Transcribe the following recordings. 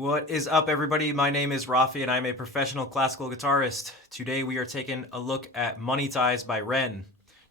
What is up, everybody? My name is Rafi and I'm a professional classical guitarist. Today we are taking a look at Monetized by REN.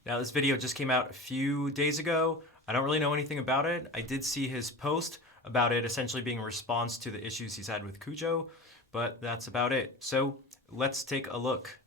Now this video just came out a few days ago. I don't really know anything about it. I did see his post about it essentially being a response to the issues he's had with Cujo, but that's about it. So let's take a look.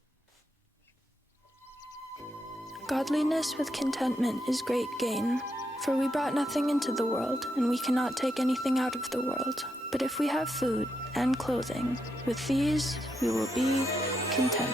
Godliness with contentment is great gain, for we brought nothing into the world, and we cannot take anything out of the world. But if we have food and clothing, with these we will be content.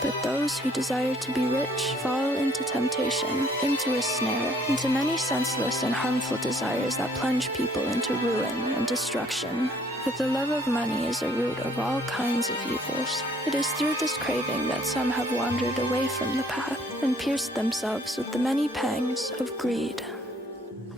But those who desire to be rich fall into temptation, into a snare, into many senseless and harmful desires that plunge people into ruin and destruction. For the love of money is a root of all kinds of evils. It is through this craving that some have wandered away from the path and pierced themselves with the many pangs of greed.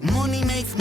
Money makes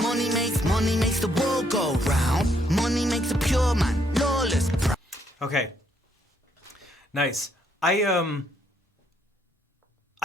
the world go round. Money makes a pure man lawless. Okay. Nice. I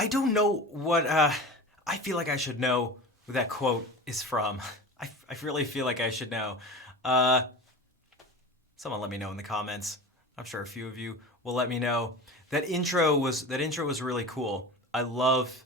don't know what, I feel like I should know who that quote is from. I really feel like I should know. Someone let me know in the comments. I'm sure a few of you will let me know. That intro was really cool. I love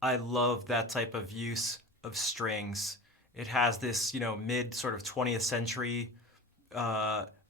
that type of use of strings. It has this, mid sort of 20th century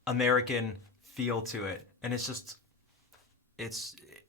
American feel to it. And it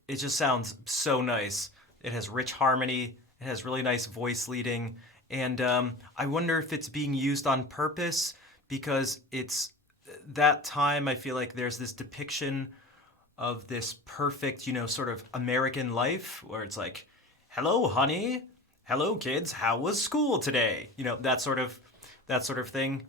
just sounds so nice. It has rich harmony. It has really nice voice leading. And I wonder if it's being used on purpose, because it's that time I feel like there's this depiction of this perfect, sort of American life where it's like, hello, honey. Hello, kids. How was school today? That sort of thing.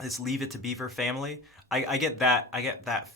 This Leave It to Beaver family. I get that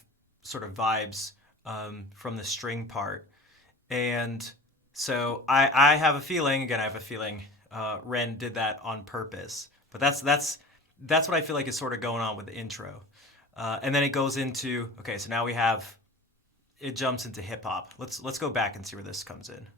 sort of vibes from the string part, and so I have a feeling. Again, I have a feeling REN did that on purpose. But that's what I feel like is sort of going on with the intro, and then it goes into okay. So now it jumps into hip hop. Let's go back and see where this comes in.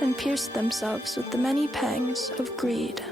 And pierced themselves with the many pangs of greed.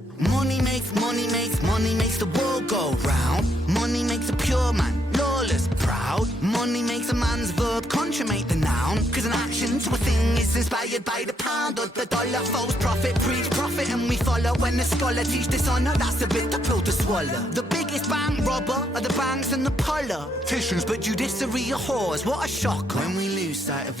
Money makes the world go round. Money makes a pure man lawless, proud. Money makes a man's verb consummate the noun. Cause an action to a thing is inspired by the pound or the dollar. False prophet, preach profit and we follow. When the scholar teach dishonor, that's a bit the pill to swallow. The biggest bank robber are the banks and the politicians, but judiciary are whores, what a shock. When we lose sight of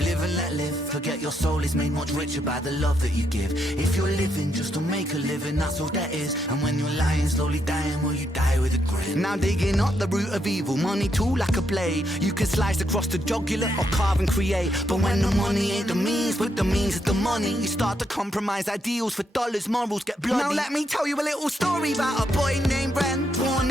live and let live, forget your soul is made much richer by the love that you give. If you're living just to make a living, that's all that is. And when you're lying, slowly dying, will you die with a grin? Now digging up the root of evil, money too like a blade. You can slice across the jugular or carve and create. But when the money ain't the means, but the means is the money, you start to compromise ideals for dollars, morals get bloody. Now let me tell you a little story about a boy named Ren. Born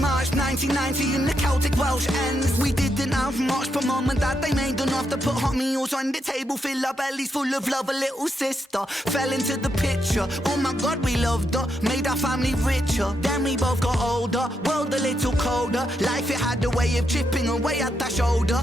March 1990 in the Celtic Welsh ends. We didn't have much, but mum and dad, they made enough to put hot meals on the table, fill our bellies full of love. A little sister fell into the picture. Oh my God, we loved her, made our family richer. Then we both got older, world a little colder. Life, it had a way of chipping away at that shoulder.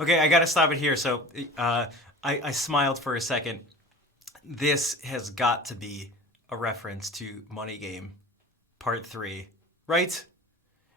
Okay, I gotta stop it here. So I smiled for a second. This has got to be a reference to Money Game Part 3, right?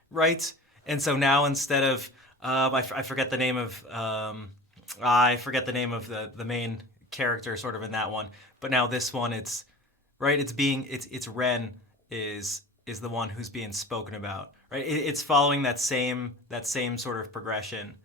Right? And so now instead of I forget the name of the main character sort of in that one, but now this one it's REN is the one who's being spoken about, right? It's following that same sort of progression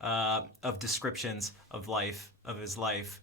of descriptions of his life.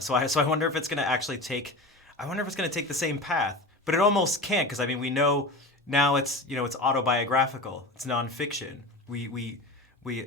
So I wonder if it's going to actually take the same path, but it almost can't, because I mean we know now it's it's autobiographical, it's nonfiction. We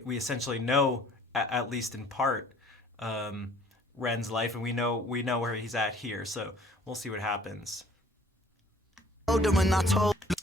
essentially know at least in part REN's life, and we know where he's at here. So we'll see what happens.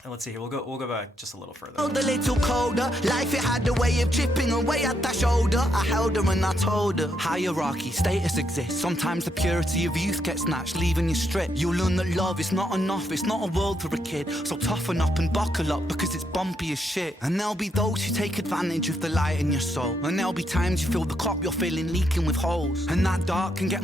And let's see here. We'll go back just a little further. A little colder. Life, it had a way of chipping away at that shoulder. I held her and I told her. Hierarchy, status exists. Sometimes the purity of youth gets snatched, leaving you stripped. You'll learn that love is not enough. It's not a world for a kid. So toughen up and buckle up, because it's bumpy as shit. And there'll be those who take advantage of the light in your soul. And there'll be times you feel the cup you're filling leaking with holes. And that dark can get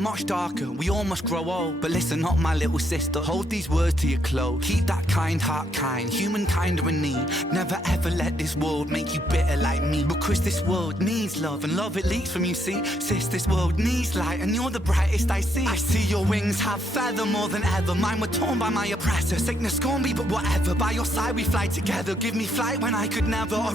much darker. We all must grow old. But listen up, my little sister. Hold these words to your close. Keep That kind heart kind, humankind are in need. Never ever let this world make you bitter like me. Because this world needs love, and love it leaks from you, see. Sis, this world needs light, and you're the brightest I see. I see your wings have feather more than ever. Mine were torn by my oppressor. Sickness scorn me, but whatever. By your side we fly together. Give me flight when I could never. A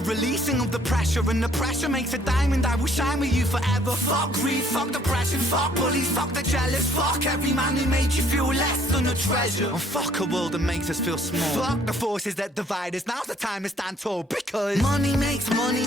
releasing of the pressure, and the pressure makes a diamond. I will shine with you forever. Fuck greed, fuck depression, fuck bullies, fuck the jealous. Fuck every man who made you feel less than a treasure. And fuck a world that makes us feel small. Fuck the forces that divide us. Now's the time to stand tall. Because money makes money.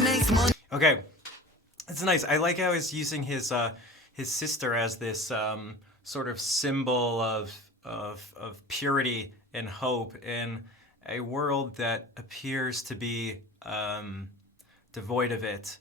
Okay, it's nice. I like how he's using his sister as this sort of symbol of purity and hope in a world that appears to be devoid of it,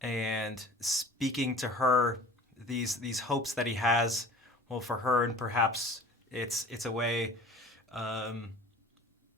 and speaking to her these hopes that he has, well, for her, and perhaps it's a way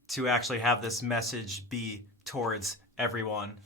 to actually have this message be towards everyone.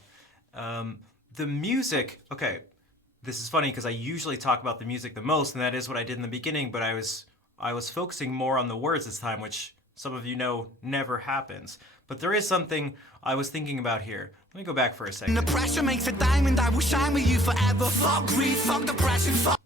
The music, okay, this is funny because I usually talk about the music the most, and that is what I did in the beginning, but I was focusing more on the words this time, which some of you know never happens. But there is something I was thinking about here. Let me go back for a second. The pressure makes a diamond. I will shine with you forever. Fuck greed, fuck depression, fuck.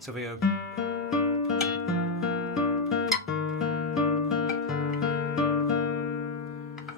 So we go.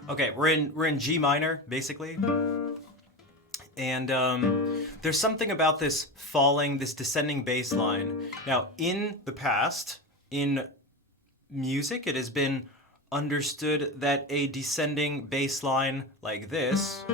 Okay, we're in G minor basically, and there's something about this descending bass line. Now, in the past, in music, it has been understood that a descending bass line like this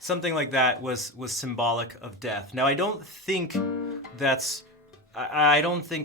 something like that was symbolic of death. Now, I don't think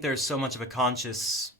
there's so much of a conscious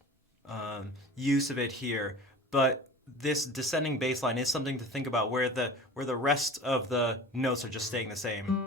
use of it here, but this descending bass line is something to think about, where the rest of the notes are just staying the same.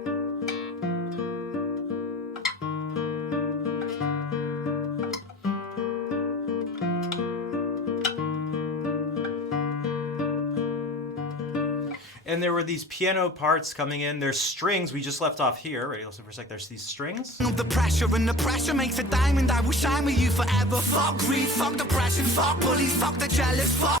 And there were these piano parts coming in. There's strings we just left off here. Ready, listen for a sec. There's these strings. The pressure, and the pressure makes a diamond. I will shine with you forever. Fuck greed, fuck depression, fuck bullies, fuck the jealous, fuck.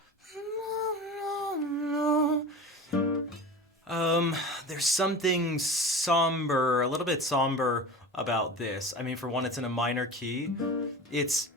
There's something somber, a little bit somber about this. I mean, for one, it's in a minor key.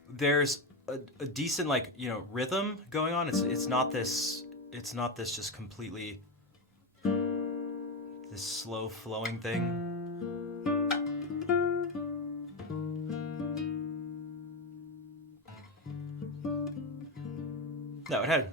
There's a decent, like, you know, rhythm going on. It's not this just completely this slow flowing thing. No, it had.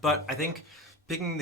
But I think picking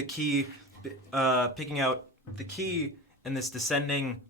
out the key in this descending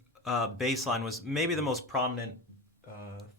bass line was maybe the most prominent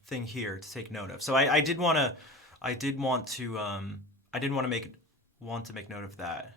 thing here to take note of. So I did want to make note of that.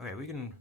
Okay, we can.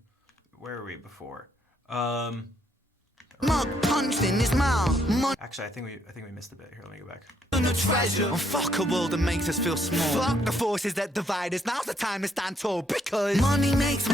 Where were we before? Mug punched in his mouth. Actually, I think we missed a bit. Here, let me go back. A treasure. And fuck a world that makes us feel small. Fuck the forces that divide us. Now's the time to stand tall. Because money makes the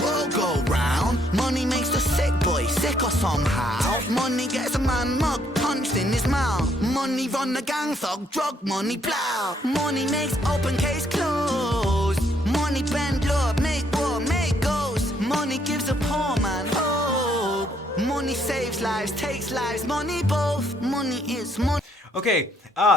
world go round. Money makes the sick boy sicker somehow. Money gets a man mug punched in his mouth. Money run the gang thug, drug money plow. Money makes open case close. Money bend law, make war, make goals. Money gives a poor man hope. Money saves lives, takes lives. Money both. Money is money. Okay,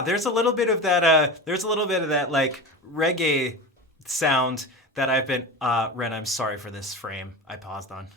there's a little bit of that like reggae sound that I've been Ren, I'm sorry for this frame I paused on.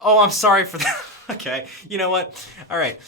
Oh, I'm sorry for that. Okay, you know what? All right.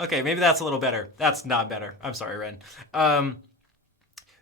Okay, maybe that's a little better. That's not better. I'm sorry, Ren.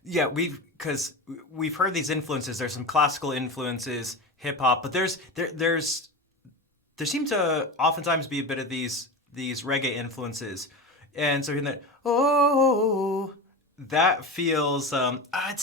Yeah, because we've heard these influences. There's some classical influences hip hop, but there seem to oftentimes be a bit of these reggae influences, and so hearing that, oh, that feels it's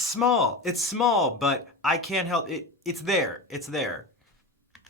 small, but I can't help it. It's there. It's there.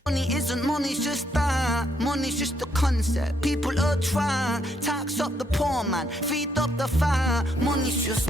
Money isn't money's just that. Money's just a concept. People are trying. Tax up the poor man, feed up the fire. Money's just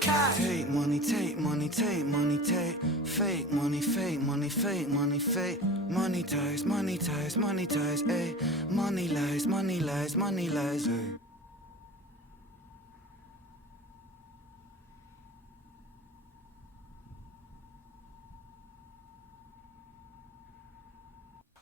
cash. Take money, take money, take money, take. Fake money, fake money, fake money, fake. Money ties, money ties, money ties, ayy. Money lies, money lies, money lies, ayy.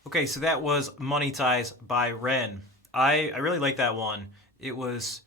Okay, so that was Money Ties by REN. I really like that one. It was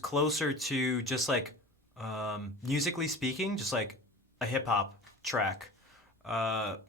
closer to just like musically speaking, just like a hip hop track. But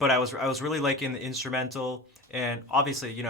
I was really liking the instrumental, and obviously,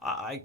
I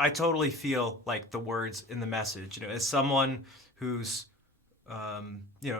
I totally feel like the words in the message. As someone who's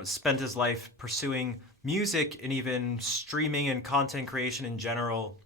spent his life pursuing music and even streaming and content creation in general,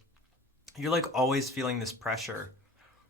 you're like always feeling this pressure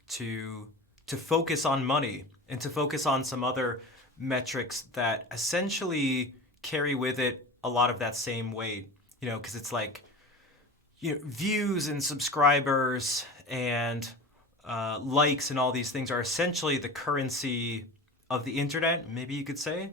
to focus on money and to focus on some other metrics that essentially carry with it a lot of that same weight. Because it's like views and subscribers and likes and all these things are essentially the currency of the internet, maybe you could say.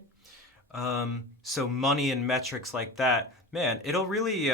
So money and metrics like that, man, it'll really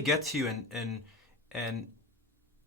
get to you, and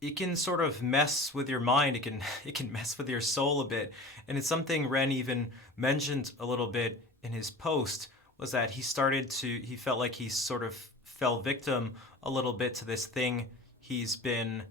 it can sort of mess with your mind. It can mess with your soul a bit. And it's something Ren even mentioned a little bit in his post, was that he felt like he sort of fell victim a little bit to this thing he's been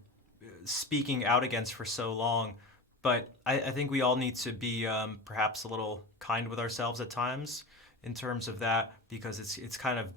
speaking out against for so long. But I think we all need to be perhaps a little kind with ourselves at times in terms of that, because it's kind of,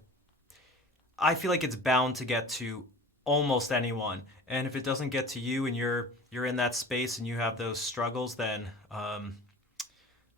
I feel like it's bound to get to almost anyone. And if it doesn't get to you and you're in that space and you have those struggles, then I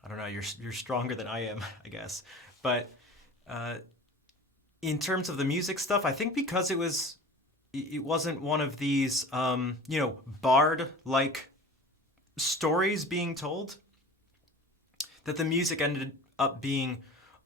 don't know, you're stronger than I am, I guess. But in terms of the music stuff, I think because it wasn't one of these bard-like stories being told, that the music ended up being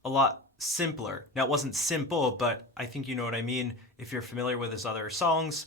a lot simpler. Now, it wasn't simple, but I think you know what I mean if you're familiar with his other songs,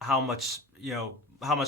how much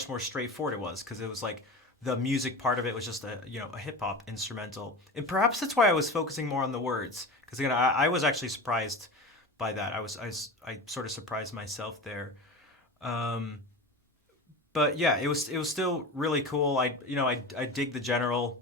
more straightforward it was, because it was like the music part of it was just a hip hop instrumental. And perhaps that's why I was focusing more on the words, because again, I was actually surprised by that. I sort of surprised myself there. But yeah, it was still really cool. I dig the general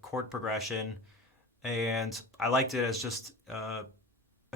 chord progression, and I liked it as just a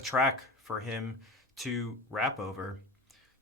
track for him to rap over.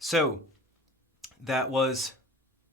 So that was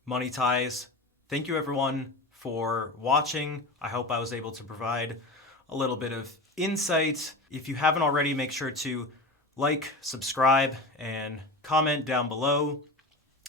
Money Ties. Thank you everyone for watching. I hope I was able to provide a little bit of insight. If you haven't already, make sure to like, subscribe, and comment down below.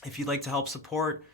If you'd like to help support,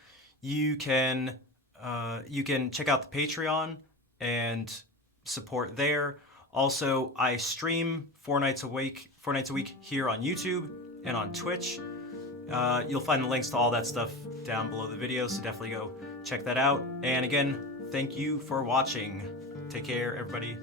you can check out the Patreon and support there. Also, I stream 4 nights a week here on YouTube and on Twitch. You'll find the links to all that stuff down below the video, so definitely go check that out. And again, thank you for watching. Take care, everybody.